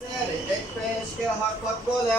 एक पेश के हरकत बोले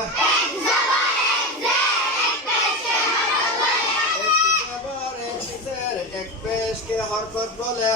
एक जबर एक शेर एक पेश के हरकत बोले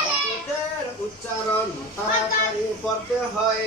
হরকতের উচ্চারণ তাড়াতাড়ি পড়তে হয়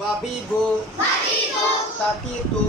বাবিবু তাতিতু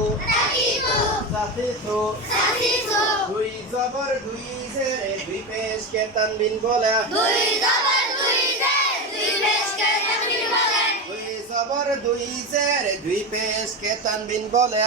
সাফিতু দুই জবর দুই জের দুই পেশ কে তানবিন বলে দুই জবর দুই জের দুই পেশ কে তানবিন বলে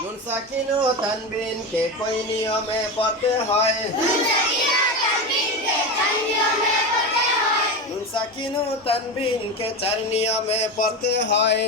নুন সাকিন ও তানবিন কে কোই নিয়মে পড়তে হয় নুন সাকিন ও তানবিন কে চার নিয়মে পড়তে হয়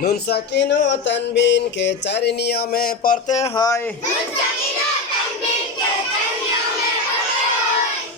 নুন সাকিন ও তানবিন কে চার নিয়মে পড়তে হয়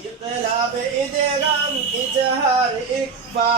ইকলাব ইদগাম ইজহার ইকফা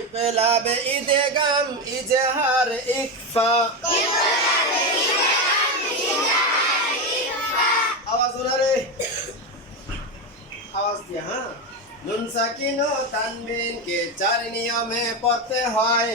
ইকলাব ইদগাম ইজহার ইকফা আওয়াজ না রে আওয়াজ দিয়া হ্যাঁ নুন সাকিন ও তানবিন কে চার নিয়মে পড়তে হয়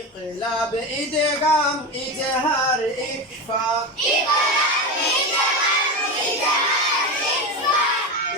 ইকলাব ইদগাম ইজহার ইকফা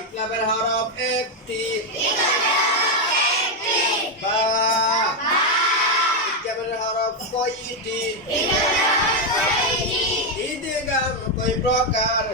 ইকলাবের হরফ একটি বা ইকলাবের হরফ কয়টি ইদগাম কয় প্রকার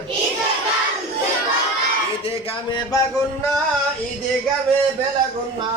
ইদগামে বাগুন্না ইদগামে বেলাগুন্না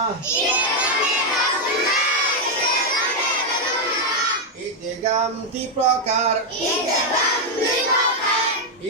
ইদগাম দুই প্রকার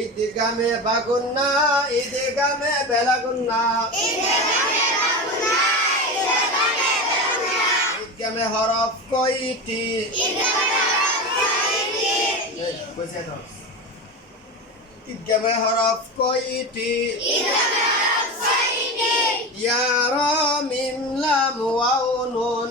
ইদগামে বাগুন্না ইদগামে বেলাগুন্না ইদগামে হরফ কয়টি ইদগামে হরফ কয়টি ইয়া রা মিম লাম ওয়াও নুন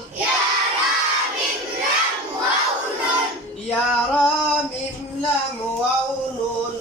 ইয়া রা মিম লাম ওয়াও নুন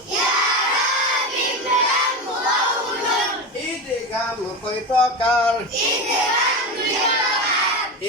ইদগাম কয় প্রকার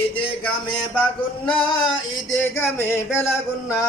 ইদগামে বাগুন্না ইদগামে বেলাগুন্না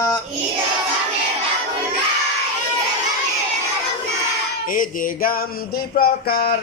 ইদগাম দুই প্রকার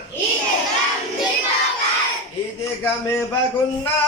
ইদগামে বাগুন্না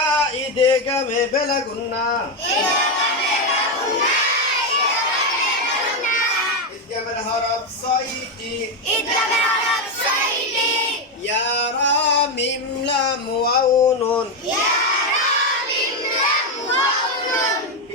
ইদগামে বেলাগুন্না ইদগামের হরফ ছয়টি ইয়া রা মিম লাম ওয়াও নুন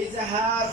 ইজহার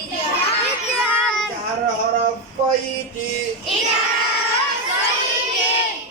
ইজহার হরফ কয়টি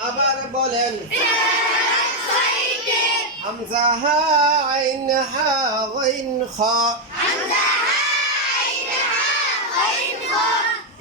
আবার বলেন হামজা হা আইন হা ওয়াইন খা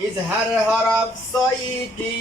ইজহার হরফ ছয়টি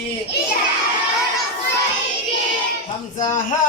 হামজা হা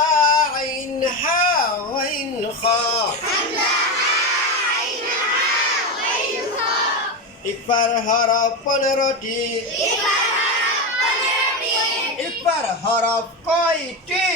আইন হা ওয়াইন খা ইকফার হরফ 15টি ইকফার হরফ কয়টি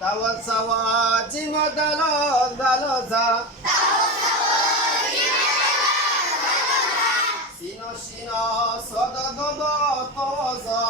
তাওয়া সাওয়া জিম দাল দাল জা সিনো সিনো সদ দদ তওজা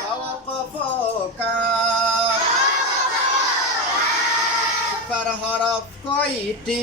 তাওয়া কফ কাফ ইকফার হরফ কয়টি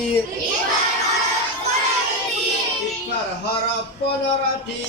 ইকফার হরফ 15টি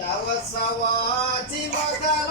তাওয়া সাওয়া জিম দাল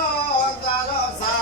দাল জা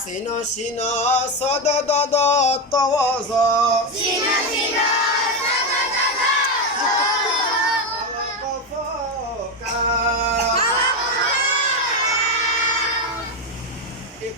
সিনো সিনো সদ দদ তওজা তাওয়া কফ কাফ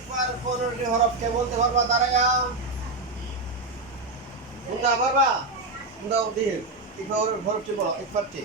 একবার 15টি হরফকে বলতে পারবা দাঁড়ায়া? কোনটা পারবা? কোনটা দিয়ে ইকফা হরফটি বলো, ইকফাটি।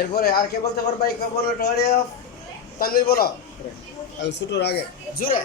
এরপরে আর কে বলতে পারবা ইকফা 15টি হরফ? তানভীর বলো। আগে ছোটর আগে জোরে।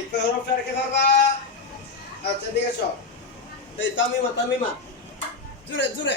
ইকফা হরফটা আর কে পারবা? আচ্ছা ঠিক আছে। এই তামিমা তামিমা জোরে জোরে।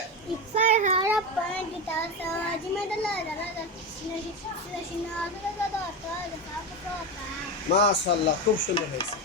মাশাআল্লাহ খুব সুন্দর হয়েছে।